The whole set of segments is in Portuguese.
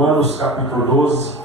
Romanos capítulo 12.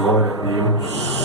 Glória a Deus.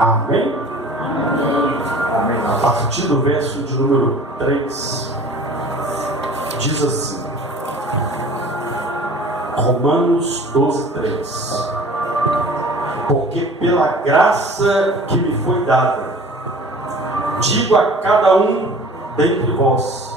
Amém? A partir do verso de número 3, diz assim, Romanos 12, 3: Porque pela graça que me foi dada, digo a cada um dentre vós,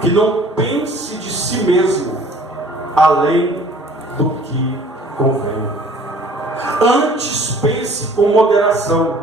que não pense de si mesmo além do que convém. Antes pense com moderação,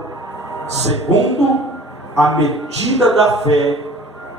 segundo a medida da fé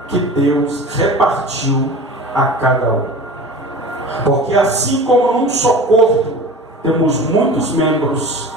que Deus repartiu a cada um. Porque assim como num só corpo temos muitos membros,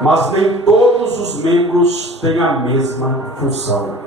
mas nem todos os membros têm a mesma função.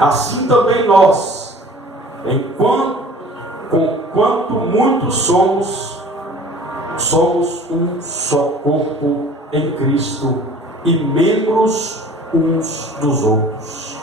Assim também nós, conquanto muitos somos um só corpo em Cristo e membros uns dos outros.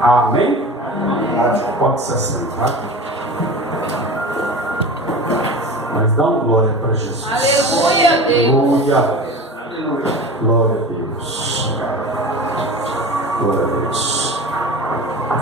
Amém? Amém. Pode se assentar. Mas dá uma glória para Jesus. Aleluia a Deus. Aleluia. Glória a Deus. Glória a Deus.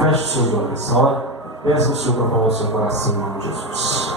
Feche os seus olhos nessa hora. Peça ao Senhor para falar o seu coração em nome de Jesus.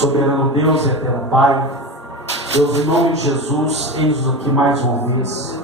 Soberano Deus e eterno Pai, Deus, em nome de Jesus, eis-nos aqui mais uma vez.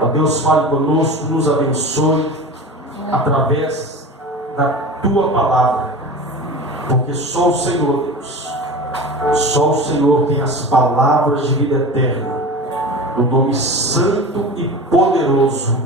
Ó Deus, fale conosco, nos abençoe através da Tua palavra, porque só o Senhor, Deus, só o Senhor tem as palavras de vida eterna, no nome santo e poderoso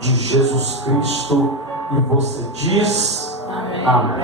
de Jesus Cristo, e você diz amém. Amém.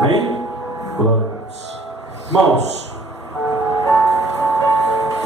Amém? Glória a Deus. Irmãos,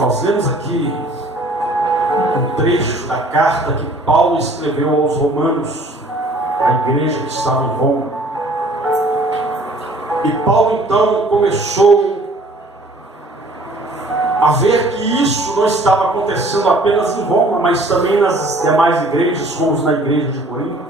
nós lemos aqui um trecho da carta que Paulo escreveu aos Romanos, a igreja que estava em Roma. E Paulo então começou a ver que isso não estava acontecendo apenas em Roma, mas também nas demais igrejas, como na igreja de Corinto.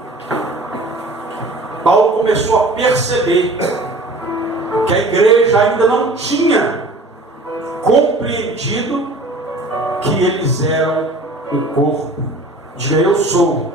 Paulo começou a perceber que a igreja ainda não tinha compreendido que eles eram um corpo. Diga, eu sou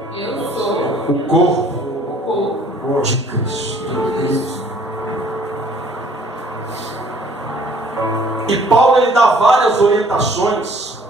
o corpo de Cristo. E Paulo ele dá várias orientações,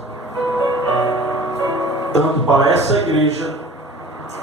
tanto para essa igreja,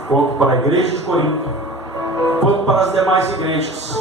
quanto para a igreja de Corinto, quanto para as demais igrejas,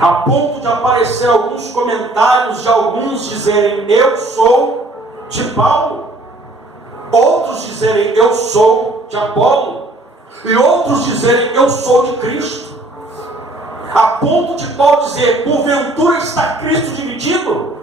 a ponto de aparecer alguns comentários de alguns dizerem eu sou de Paulo, outros dizerem eu sou de Apolo, e outros dizerem eu sou de Cristo, a ponto de Paulo dizer, porventura está Cristo dividido?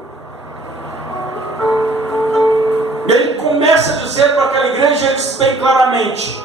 Ele começa a dizer para aquela igreja, ele diz bem claramente,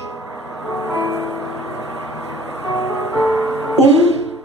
um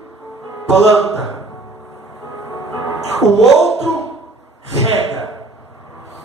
planta, o outro rega,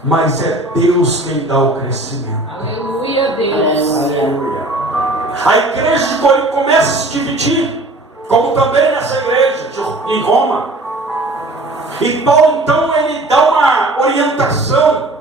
mas é Deus quem dá o crescimento. Aleluia a Deus. Aleluia. A igreja de Corinto começa a se dividir, como também nessa igreja em Roma. E Paulo então ele dá uma orientação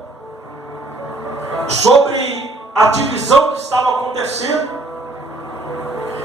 sobre a divisão que estava acontecendo.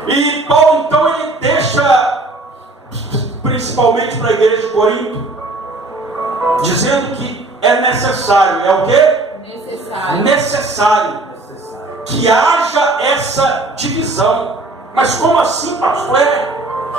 E Paulo então ele deixa, principalmente para a igreja de Corinto, dizendo que é necessário, é o quê? Necessário que haja essa divisão. Mas como assim, pastor?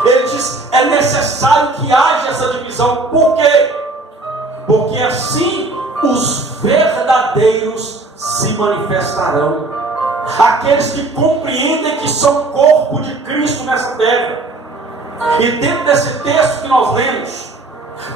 Ele diz, é necessário que haja essa divisão. Por quê? Porque assim os verdadeiros se manifestarão, aqueles que compreendem que são corpo de Cristo nessa terra. E dentro desse texto que nós lemos,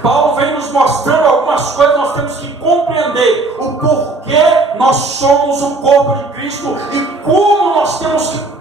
Paulo vem nos mostrando algumas coisas, nós temos que compreender o porquê nós somos o corpo de Cristo e como nós temos que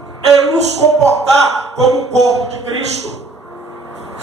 nos comportar como o corpo de Cristo.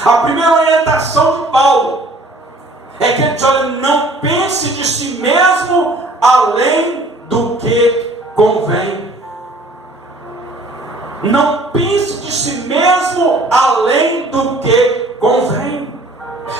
A primeira orientação de Paulo é que ele diz: olha, não pense de si mesmo além do que convém. Não pense de si mesmo além do que convém.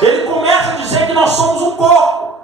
Ele começa a dizer que nós somos um corpo.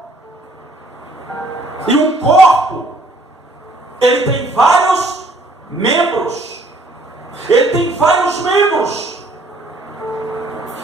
E um corpo, ele tem vários membros. Ele tem vários membros.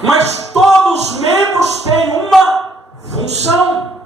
Mas todos os membros têm uma função.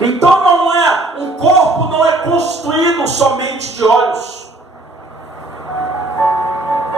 Então um corpo não é construído somente de olhos.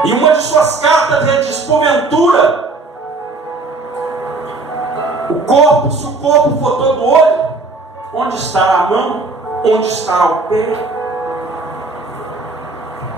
Em uma de suas cartas ele diz: porventura, se o corpo for todo olho, onde estará a mão? Onde estará o pé?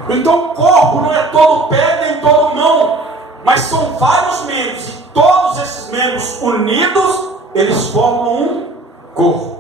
Então o corpo não é todo pé nem todo mão, mas são vários membros, e todos esses membros unidos, eles formam um corpo.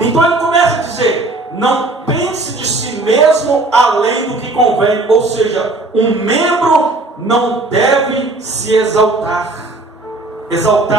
Então ele começa a dizer: não pense de si mesmo além do que convém. Ou seja, um membro não deve se exaltar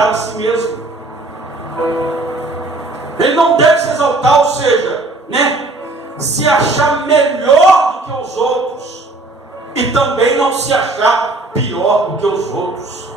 a si mesmo. Ele não deve se exaltar, ou seja, se achar melhor do que os outros, e também não se achar pior do que os outros.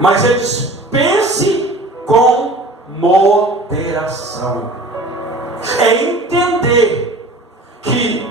Mas ele diz: pense com moderação. É entender que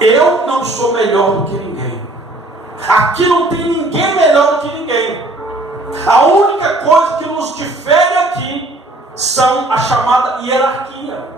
eu não sou melhor do que ninguém. Aqui não tem ninguém melhor do que ninguém. A única coisa que nos difere aqui são a chamada hierarquia.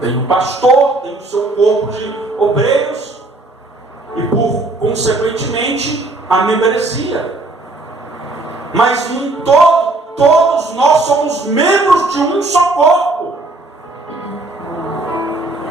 Tem um pastor, tem o seu corpo de obreiros e, por consequentemente, a membresia. Mas em todos nós somos membros de um só corpo.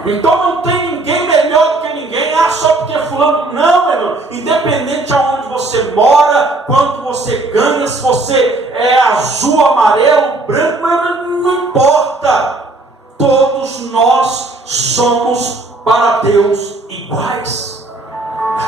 Então não tem ninguém melhor do que ninguém. Só porque fulano. Não, meu irmão. Independente de onde você mora, quanto você ganha, se você é azul, amarelo, branco, não importa. Todos nós somos para Deus iguais.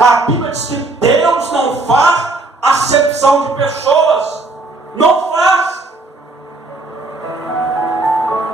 A Bíblia diz que Deus não faz acepção de pessoas. Não faz.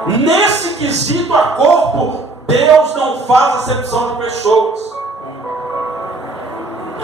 Nesse quesito a corpo, Deus não faz acepção de pessoas.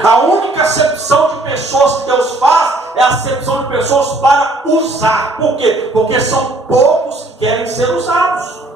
A única acepção de pessoas que Deus faz é a acepção de pessoas para usar. Por quê? Porque são poucos que querem ser usados.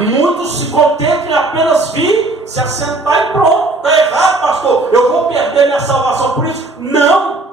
Muitos se contentam em apenas vir, se assentar e pronto. Está errado, pastor. Eu vou perder minha salvação por isso? Não.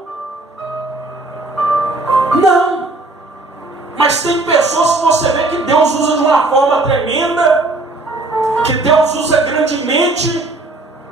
Mas tem pessoas que você vê que Deus usa de uma forma tremenda, que Deus usa grandemente.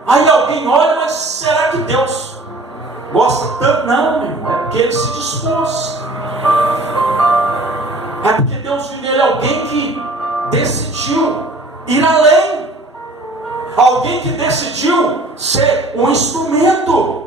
Aí alguém olha: mas será que Deus gosta tanto? Não, meu irmão, é porque ele se dispôs. É porque Deus viu nele alguém que decidiu ir além. Alguém que decidiu ser um instrumento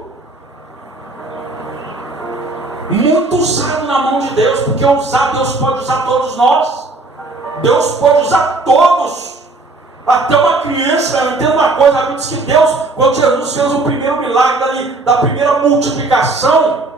muito usado na mão de Deus. Porque Deus pode usar todos nós. Deus pode usar todos. Até uma criança. Eu entendo uma coisa: a Bíblia diz que Deus, quando Jesus fez o primeiro milagre da primeira multiplicação,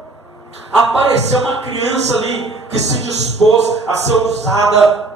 apareceu uma criança ali que se dispôs a ser usada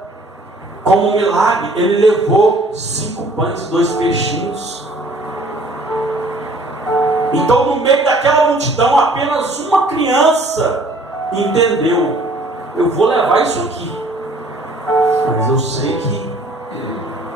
como um milagre. Ele levou 5 pães e 2 peixinhos. Então, no meio daquela multidão, apenas uma criança entendeu: eu vou levar isso aqui, mas eu sei que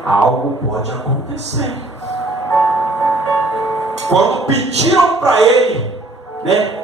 algo pode acontecer. Quando pediram para ele,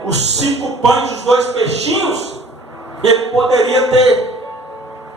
os 5 pães e os 2 peixinhos, ele poderia ter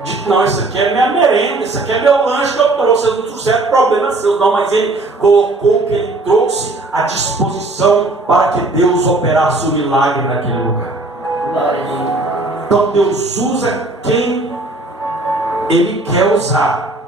dito: não, isso aqui é minha merenda, isso aqui é meu lanche que eu trouxe, não trouxeram problema seu. Não, mas ele colocou o que ele trouxe à disposição para que Deus operasse o milagre naquele lugar. Então Deus usa quem Ele quer usar,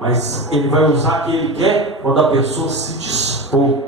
mas Ele vai usar quem Ele quer quando a pessoa se dispor.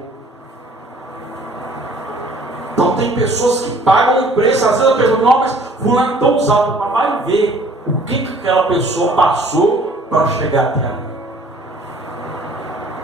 Então tem pessoas que pagam um preço, às vezes a pessoa, não, mas fulano é tão usado, mas vai ver o que aquela pessoa passou para chegar até ali.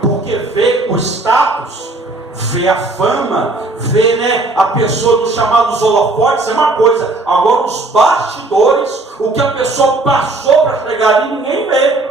Porque vê o status, vê a fama, vê, né, a pessoa dos chamados holofotes, é uma coisa. Agora os bastidores, o que a pessoa passou para chegar ali, ninguém vê.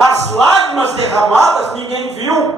As lágrimas derramadas, ninguém viu.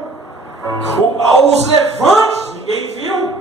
Os levantes, ninguém viu.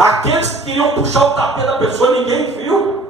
Aqueles que queriam puxar o tapete da pessoa, ninguém viu.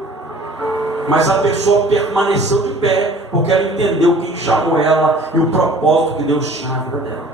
Mas a pessoa permaneceu de pé, porque ela entendeu quem chamou ela e o propósito que Deus tinha na vida dela.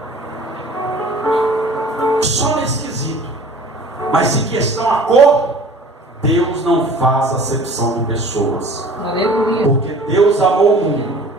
Só nesse quesito. Mas em questão a cor, Deus não faz acepção de pessoas. Aleluia. Porque Deus amou o mundo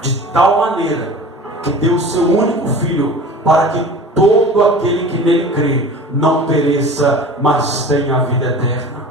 de tal maneira que deu o seu único filho, para que todo aquele que nele crê não pereça, mas tenha a vida eterna.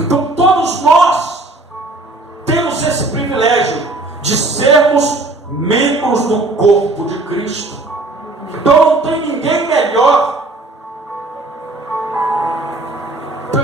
Então todos nós temos esse privilégio de sermos membros do corpo de Cristo. Então não tem ninguém melhor.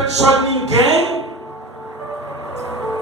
Só ninguém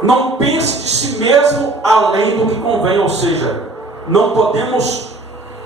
não pense de si mesmo além do que convém. Ou seja, não podemos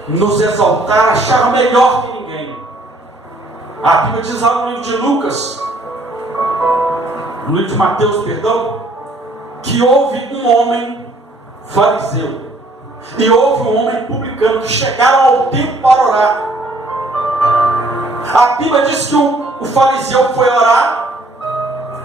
nos exaltar, achar melhor que ninguém. A Bíblia diz lá no livro de Lucas, no livro de Mateus, perdão, que houve um homem fariseu e houve um homem publicano que chegaram ao templo para orar. A Bíblia diz que o fariseu foi orar,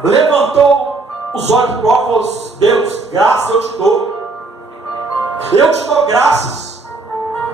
levantou os olhos para o alto e falou: Deus, graças eu te dou. Eu te dou graças,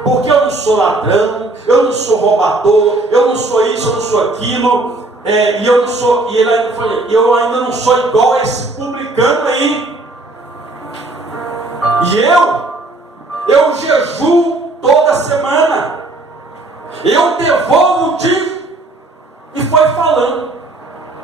porque eu não sou ladrão, eu não sou roubador, eu não sou isso, eu não sou aquilo, e eu não sou, e ele ainda falou, eu ainda não sou igual a esse publicano aí. E eu jejuo toda semana, eu devolvo o dízimo. E foi falando.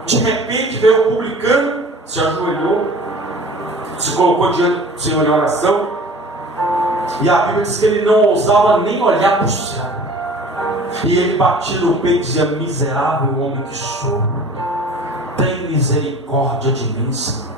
De repente veio o publicano, se ajoelhou, se colocou diante do Senhor em oração, e a Bíblia diz que ele não ousava nem olhar para o céu, e ele batia no peito e dizia: miserável homem que sou, tem misericórdia de mim, Senhor.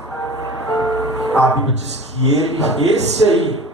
A Bíblia diz que esse aí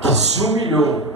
que se humilhou,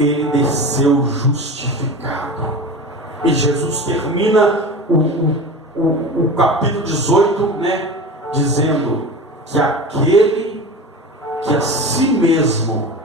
ele desceu justificado. E Jesus termina o capítulo 18, né, dizendo que aquele que a si mesmo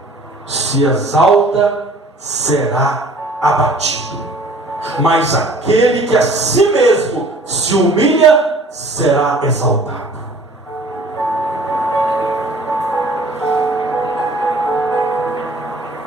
se exalta será abatido, mas aquele que a si mesmo se humilha será exaltado.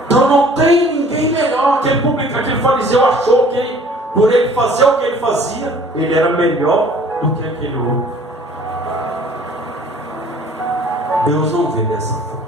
Então não tem ninguém melhor. Aquele público, aquele fariseu achou que por ele fazer o que ele fazia, ele era melhor do que aquele outro. Deus não vê dessa forma.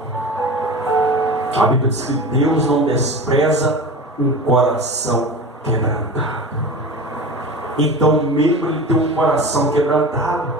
A Bíblia diz que Deus não despreza um coração quebrantado. Então o membro, ele tem um coração quebrantado.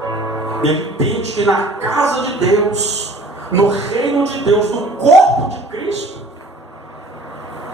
Ele entende que na casa de Deus, no reino de Deus, no corpo de Cristo,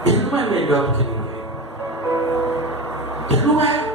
ele não é melhor do que ninguém. Ele não é.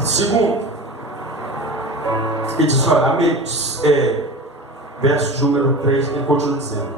Segundo, ele diz, olha, verso de número 3, ele continua dizendo: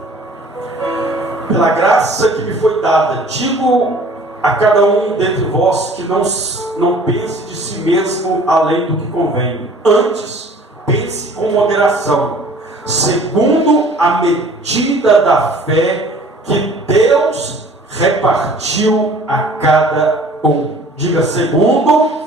pela graça que me foi dada, digo a cada um dentre vós que não pense de si mesmo além do que convém, antes pense com moderação, segundo a medida da fé que Deus repartiu a cada um. Diga: segundo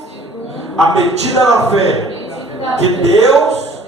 a medida da fé que Deus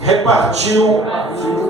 repartiu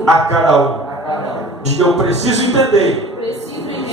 a cada um. Diga: eu preciso entender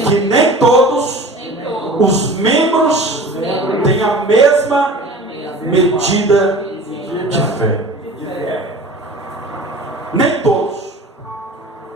que nem todos os membros têm a mesma medida de fé. Nem todos.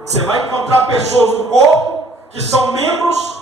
Você vai encontrar pessoas no corpo que são membros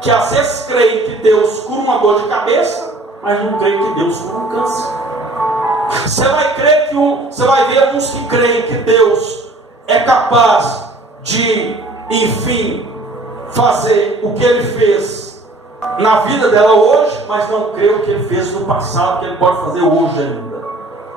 que às vezes creem que Deus cura uma dor de cabeça, mas não creem que Deus cura um câncer. Você vai ver uns que creem que Deus é capaz de, enfim, fazer o que Ele fez na vida dela hoje, mas não crê o que ele fez no passado, que ele pode fazer hoje ainda.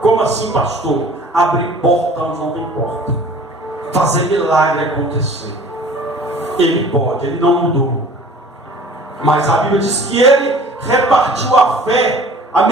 Como assim, pastor? Abrir porta onde não tem porta, fazer milagre acontecer. Ele pode, ele não mudou. Mas a Bíblia diz que ele repartiu a fé, há uma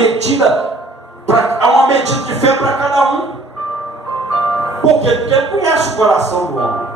medida de fé para cada um. Por quê? Porque ele conhece o coração do homem.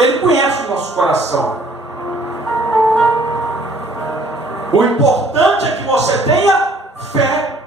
Ele conhece o nosso coração. O importante é que você tenha fé.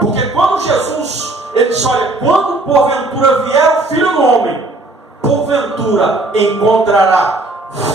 Porque quando Jesus, ele diz, olha, quando porventura vier o Filho do Homem, porventura encontrará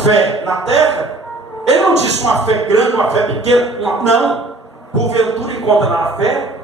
fé na terra? Ele não disse uma fé grande, uma fé pequena, não. Porventura encontrará fé?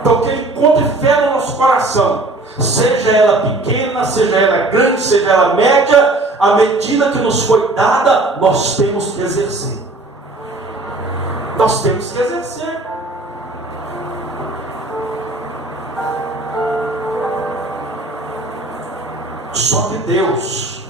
Então que ele encontre fé no nosso coração, seja ela pequena, seja ela grande, seja ela média, à medida que nos foi dada, nós temos que exercer. Nós temos que exercer. Só que Deus,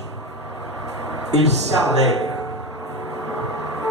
ele se alegra,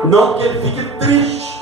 não que ele fique triste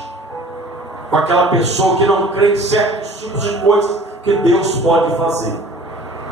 com aquela pessoa que não crê em certos tipos de coisas que Deus pode fazer.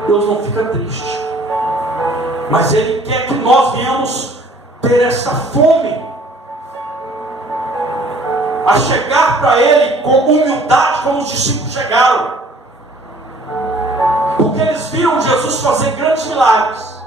Deus não fica triste, mas Ele quer que nós venhamos ter essa fome, a chegar para Ele com humildade, como os discípulos chegaram, porque eles viram Jesus fazer grandes milagres,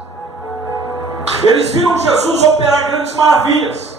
eles viram Jesus operar grandes maravilhas.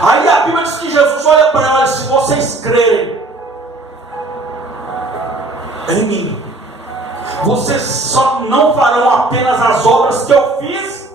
Aí a Bíblia diz que Jesus olha para ela e diz, se vocês crerem em mim, vocês só não farão apenas as obras que eu fiz,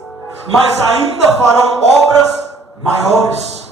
mas ainda farão obras maiores.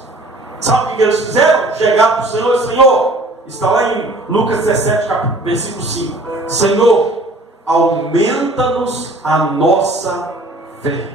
Sabe o que eles fizeram? Chegaram para o Senhor e Senhor, está lá em Lucas 17, versículo 5. Senhor, aumenta-nos a nossa fé.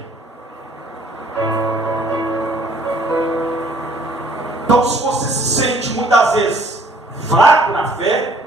Então, se você se sente muitas vezes fraco na fé,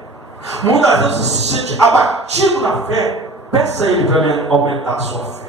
muitas vezes você se sente abatido na fé, peça a Ele para aumentar a sua fé.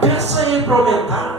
Peça a Ele para aumentar.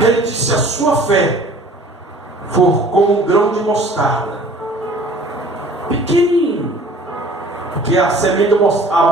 Ele disse, se a sua fé for como um grão de mostarda, pequenininho, porque a semente, a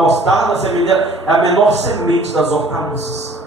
mostarda, a semente é a menor semente das hortaliças,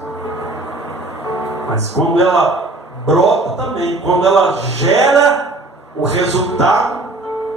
mas quando ela brota também, quando ela gera o resultado,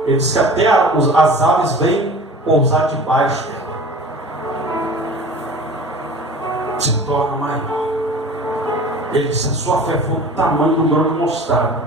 ele diz que até as aves vêm pousar debaixo dela, se torna maior. Ele disse, se a sua fé for do tamanho do grão de mostarda,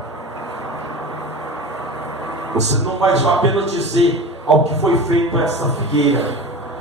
você não vai só apenas dizer ao que foi feito essa figueira,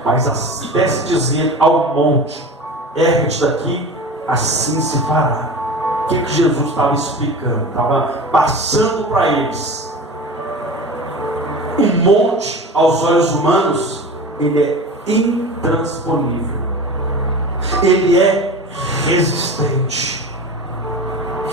mas se dizer ao monte, ergue-te daqui, assim se fará. O que Jesus estava explicando? Estava passando para eles. Um monte, aos olhos humanos, ele é intransponível, ele é resistente.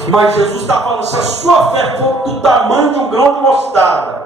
Mas Jesus está falando, se a sua fé for do tamanho de um grão de mostarda,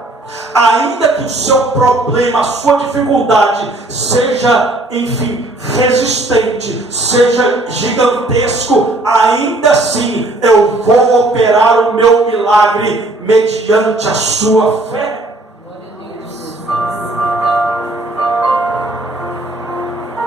ainda que o seu problema, a sua dificuldade seja, enfim, resistente, seja gigantesco, ainda assim eu vou operar o meu milagre mediante a sua fé.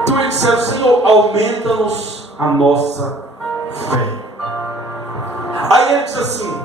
Então ele disse, Senhor, aumenta-nos a nossa fé. Aí ele diz assim,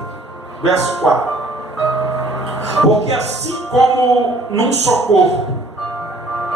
verso 4: porque assim como num só corpo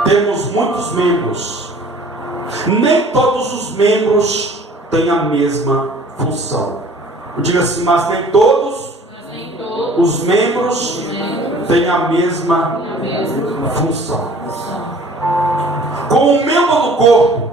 temos muitos membros, nem todos os membros têm a mesma função. Diga assim, mas nem todos os membros têm a mesma função. Como membro do corpo,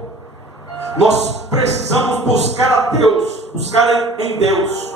nós precisamos buscar a Deus, buscar em Deus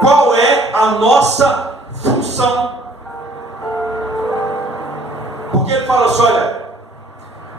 qual é a nossa função. Porque ele fala assim, olha,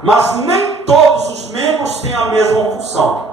mas nem todos os membros têm a mesma função.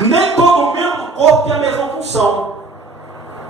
Nem todo membro do corpo tem a mesma função.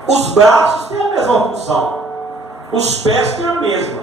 Os braços têm a mesma função, os pés têm a mesma,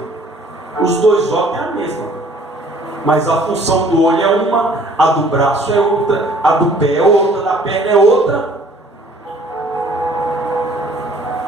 os dois olhos têm a mesma. Mas a função do olho é uma, a do braço é outra, a do pé é outra, a da perna é outra.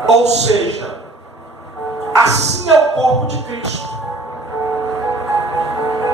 Ou seja, assim é o corpo de Cristo.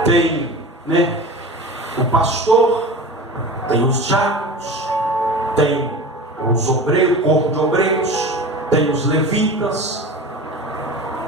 Tem, o pastor, tem os diáconos, tem os obreiros, o corpo de obreiros, tem os levitas,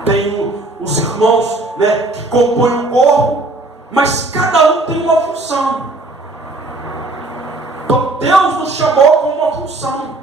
tem os irmãos, que compõem o corpo, mas cada um tem uma função. Então Deus nos chamou com uma função.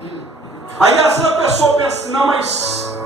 Aí às vezes a pessoa pensa, não, mas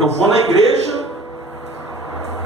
eu vou na igreja,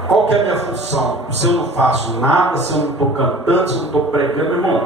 qual que é a minha função? Se eu não faço nada, se eu não estou cantando, se eu não estou pregando, irmão,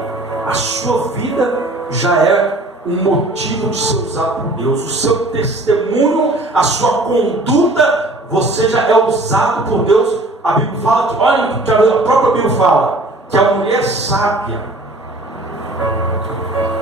a sua vida já é um motivo de ser usado por Deus. O seu testemunho, a sua conduta, você já é usado por Deus. A Bíblia fala que, olha o que a própria Bíblia fala, que a mulher sábia,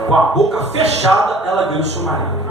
com a boca fechada, ela ganha o seu marido.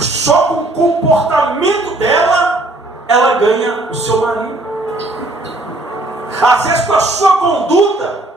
Só com o comportamento dela, ela ganha o seu marido. Às vezes com a sua conduta,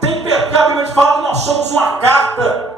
tem pecado. A Bíblia fala que nós somos uma carta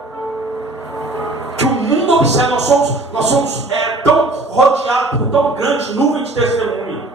que o mundo observa. Nós somos tão rodeados por tão grande nuvem de testemunha.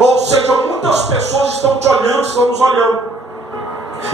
Ou seja, muitas pessoas estão te olhando, estão nos olhando.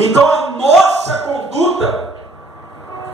Então a nossa conduta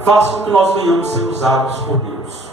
faz com que nós venhamos ser usados por Deus.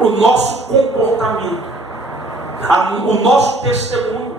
O nosso comportamento, o nosso testemunho.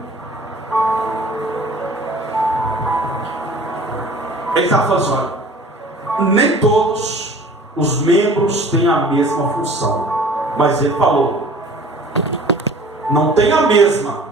Ele está falando, olha, nem todos os membros têm a mesma função. Mas ele falou, não tem a mesma,